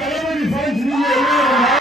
தளபதி fans நீங்க எல்லாரும்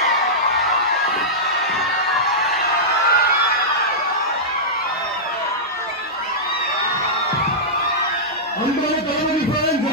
அன்பான தளபதி ஃபேன்ஸ்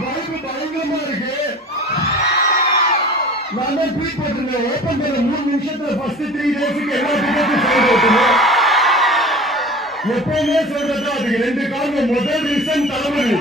வாய்ப்பு பயங்கரமா இருக்கு. நான் தான் ட்வீட் போட்டிருந்தேன், ஓபன் பண்ண 3 நிமிஷத்துல ஃபர்ஸ்ட் 3 டேஸ்க்கு எல்லா டிக்கெட்டும் சேல் ஆகுது. எப்பவுமே சொல்றதா அதுக்கு 2 காரணம். முதல் ரீசன் தளபதி.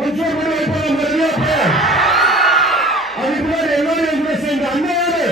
ஒன்சோர் கூட வைப்போம் மரியாதை. அதுக்கு முன்னாடி எல்லாரும் கூட சேர்ந்து அண்ணன் யாரு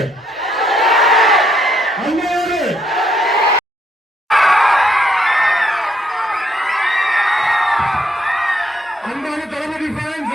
அன்பான தளபதி ஃபேன்ஸ்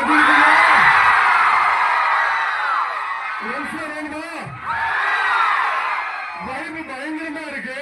வாய்ப்பு பயங்கரமா இருக்கு.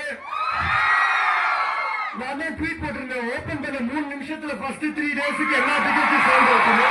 நான் தான் ட்வீட் போட்டிருந்தேன், ஓபன் பண்ண 3 நிமிஷத்துல ஃபர்ஸ்ட் 3 டேஸ்க்கு எல்லா டிக்கெட்டும் சேல் ஆகுது.